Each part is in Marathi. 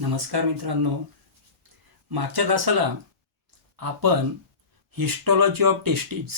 नमस्कार मित्रांनो. मागच्या तासाला आपण हिस्टॉलॉजी ऑफ टेस्टिस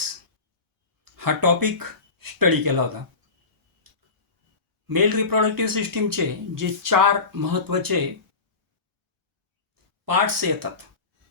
हा टॉपिक स्टडी केला होता. मेल रिप्रोडक्टिव्ह सिस्टीमचे जे 4 महत्त्वाचे पार्ट्स येतात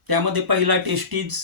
त्यामध्ये पहिला टेस्टिस,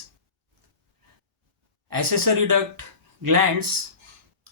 ॲसेसरी डक्ट, ग्लँड्स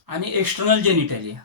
आणि एक्स्टर्नल जेनिटॅलिया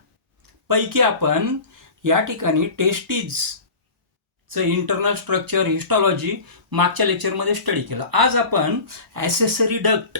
पैकी आपण या ठिकाणी टेस्टिसचं इंटरनल स्ट्रक्चर, हिस्टॉलॉजी मागच्या लेक्चरमध्ये स्टडी केला. आज आपण ॲसेसरी डक्ट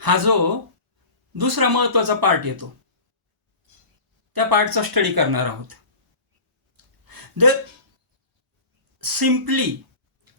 हा जो दुसरा महत्त्वाचा पार्ट येतो त्या पार्टचा स्टडी करणार आहोत. The simply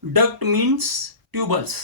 duct means tubules.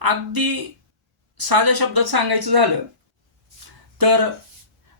अगदी साध्या शब्दात सांगायचं झालं तर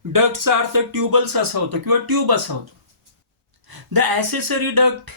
डक्टचा अर्थ ट्यूबल्स असा होतो किंवा ट्यूब असा होतो. The accessory duct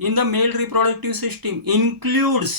in the male reproductive system includes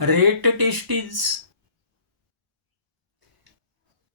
rete testis,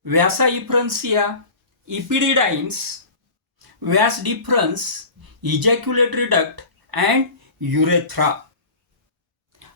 vasa efferentia, epididymis, vas deferens, ejaculatory duct and urethra.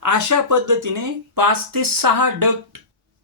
अशा पद्धतीने 5 ते 6 डक्ट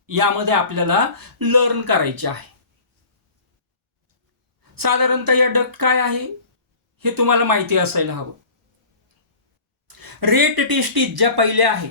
यामध्ये आपल्याला लर्न करायचे आहे. साधारणतः या डक्ट काय आहे हे तुम्हाला माहिती असायला हवं. रेट टेस्टिस ज्या पहिल्या आहे,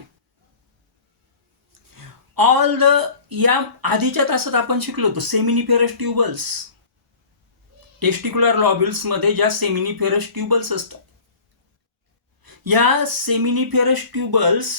ऑल द या आधीच्या तासात आपण शिकलो होतो सेमिनिफेरस ट्यूबल्स. टेस्टिक्युलर लॉब्युल्समध्ये ज्या सेमिनिफेरस ट्यूबल्स असतात, या सेमिनिफेरस ट्यूबल्स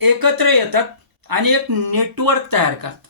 एकत्र येतात आणि एक नेटवर्क तयार करतात.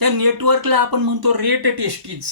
त्या नेटवर्कला आपण म्हणतो rete testis.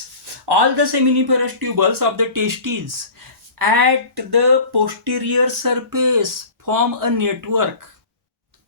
All the seminiferous tubules of the testis at the posterior surface form a network.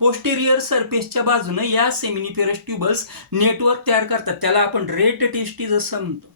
Posterior सरफेसच्या बाजूने या सेमिनिफेरस ट्यूबल्स नेटवर्क तयार करतात, त्याला आपण रेट टेस्टिस असं म्हणतो.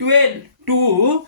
12 to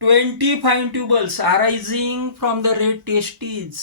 20 fine tubules arising from the red testes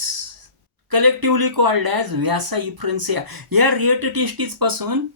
collectively called as Vyasa इफ्रन्सिया. या रेट टेस्टिस पासून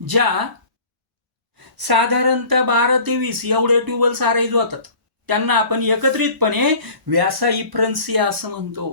ज्या साधारणतः 12 ते 20 एवढे ट्यूबल्स अराईज होतात त्यांना आपण एकत्रितपणे व्यासा इफ्रन्सिया असं म्हणतो.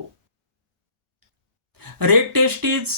रेट टेस्टिस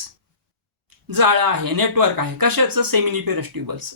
जाळं आहे, नेटवर्क आहे. कशाचं? Seminiferous tubules.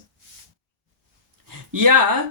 या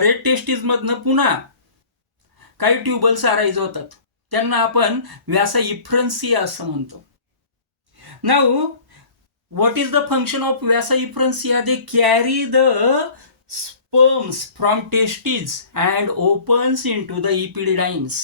रेट टेस्टिस मधनं पुन्हा काही ट्यूबल्स अराईज होतात, त्यांना आपण व्यासा इफ्रन्सिया असं म्हणतो. Now what is the function of vasa efferentia? They carry the sperms from testes and opens into the epididymis.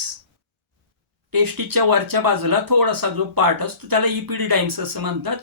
टेस्टिसच्या वरच्या बाजूला थोडासा जो पार्ट असतो त्याला इपिडिडाइम्स असं म्हणतात.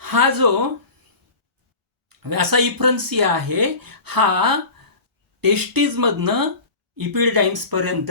हा जो व्यासा इफ्रन्सिया आहे हा टेस्टिस मधनं इपिडिडाइम्स पर्यंत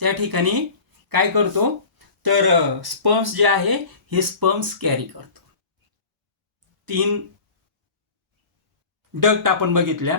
त्या ठिकाणी काय करतो तर स्पर्म्स जे आहे हे स्पर्म्स कॅरी करतो. 3 डक्ट आपण बघितल्या: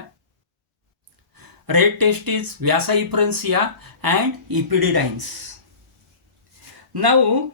rete testis, vasa efferentia and epididymis. Now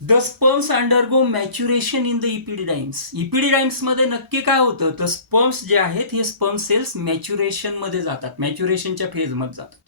the sperms undergo maturation in the epididymis. Epididymis मध्ये नक्की काय होतं तर स्पर्म्स जे आहेत हे स्पर्म सेल्स मॅच्युरेशन मध्ये जातात, मॅच्युरेशनच्या फेज मध्ये जातात.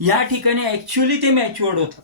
या ठिकाणी ऍक्च्युअली ते मॅच्युअर्ड होतात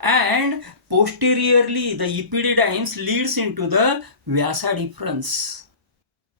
and posteriorly the epididymis leads in to the vas deferens.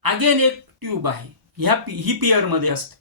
Again एक ट्यूब आहे, ही पिअर मध्ये असते.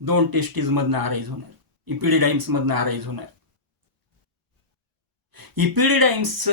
2 टेस्टिस मधनं अराईज होणार, इपिडिडाइम्स मधनं अराईज होणार. इपिडिडाइम्स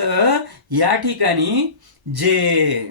या ठिकाणी जे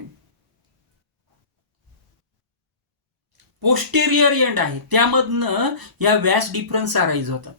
पोस्टेरियर एंड आहे त्यामधनं या व्यास डिफरन्स अराईज होतात.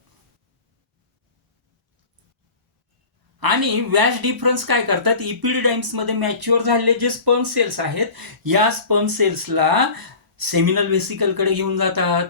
आणि व्यास डिफरन्स काय करतात? इपिडिडाइम्स मध्ये मॅच्युअर झालेले जे स्पर्म सेल्स आहेत या स्पर्म सेल्सला सेमिनल वेसिकल कडे घेऊन जातात.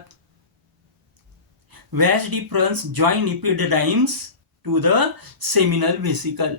Vas deferens join epididymis to the seminal vesicle.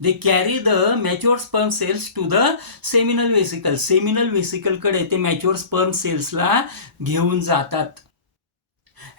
They carry the mature sperm cells to the seminal vesicle. Seminal vesicle कडे ते मॅच्युअर स्पर्म सेल्सला घेऊन जातात.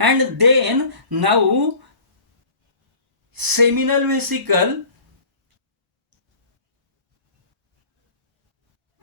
And then now seminal vesicle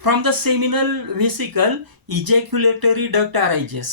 from the seminal vesicle ejaculatory duct arises.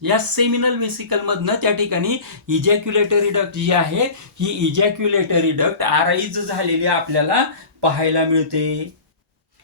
या सेमिनल व्हेसिकलमधनं त्या ठिकाणी इजॅक्युलेटरी डक्ट जी आहे ही इजॅक्युलेटरी डक्ट आराईज झालेली आपल्याला पाहायला मिळते.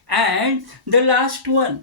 And the last one,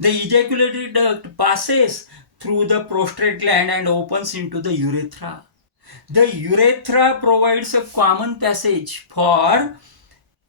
the ejaculatory duct passes through the prostate gland and opens into the urethra. The urethra provides a common passage for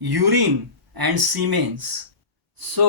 urine and semens. So,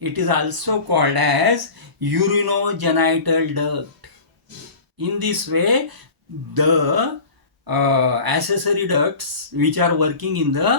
it is also called as urinogenital duct. In this way, the accessory ducts which are working in the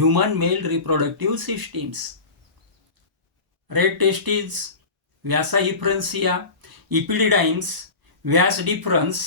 human male reproductive systems. Red testes, Vasa efferentia, epididymis, vas deferens,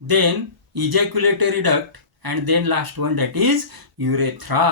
then ejaculatory duct, and then last one that is urethra.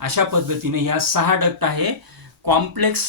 अशा पद्धतीने ह्या 6 डक्ट आहे. कॉम्प्लेक्स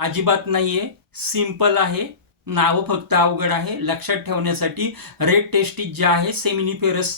अजिबात नाहीये, सिंपल आहे, नाव फक्त अवघड आहे. लक्षात ठेवण्यासाठी रेड टेस्टिस ज्या आहे सेमिनिफेरस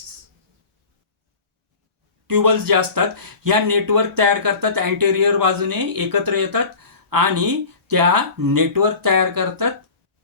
ट्यूबल्स ज्या असतात ह्या नेटवर्क तयार करतात, अँटेरियर बाजूने एकत्र येतात आणि त्या नेटवर्क तयार करतात.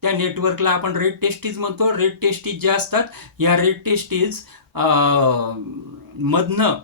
त्या नेटवर्कला आपण रेड टेस्टिस म्हणतो. रेड टेस्टिस ज्या असतात या रेड टेस्टिस मधनं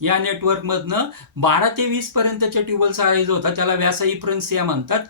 या नेटवर्कमधनं 12 ते 20 पर्यंतच्या ट्यूबल्स अराईज होतात. त्याला व्यासा इफ्रन्सिया म्हणतात.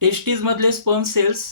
टेस्टिसमधले स्पर्म सेल्स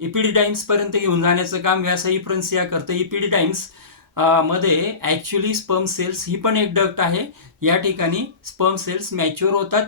इपिडिडाइम्स पर्यंत घेऊन जाण्याचं काम व्यासा इफ्रन्सिया करतं. इपिडिडाइम्स मध्ये ॲक्च्युली स्पर्म सेल्स ही पण एक डक्ट आहे. या ठिकाणी स्पर्म सेल्स मॅच्युअर होतात.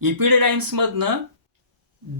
इपिडिडाइम्समधनं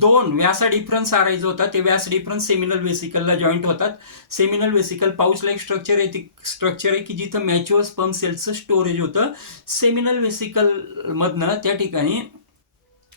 2 व्यासा डिफरन्स अराईज होतात. ते व्यास डिफरन्स सेमिनल व्हेसिकलला जॉईंट होतात. सेमिनल व्हेसिकल पाऊच लाईक स्ट्रक्चर आहे की जिथं मॅच्युअर स्पर्म सेल्सचं स्टोरेज होतं. सेमिनल व्हेसिकल मधनं त्या ठिकाणी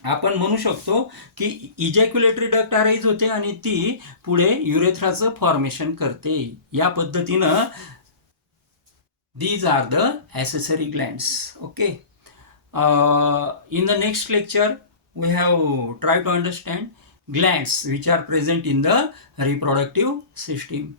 आपण म्हणू शकतो की इजॅक्युलेटरी डक्ट अराईज होते आणि ती पुढे युरेथ्राचं फॉर्मेशन करते. या पद्धतीनं these are the accessory glands. Okay. In the next lecture we have tried to understand glands which are present in the reproductive system.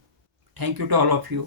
Thank you to all of you.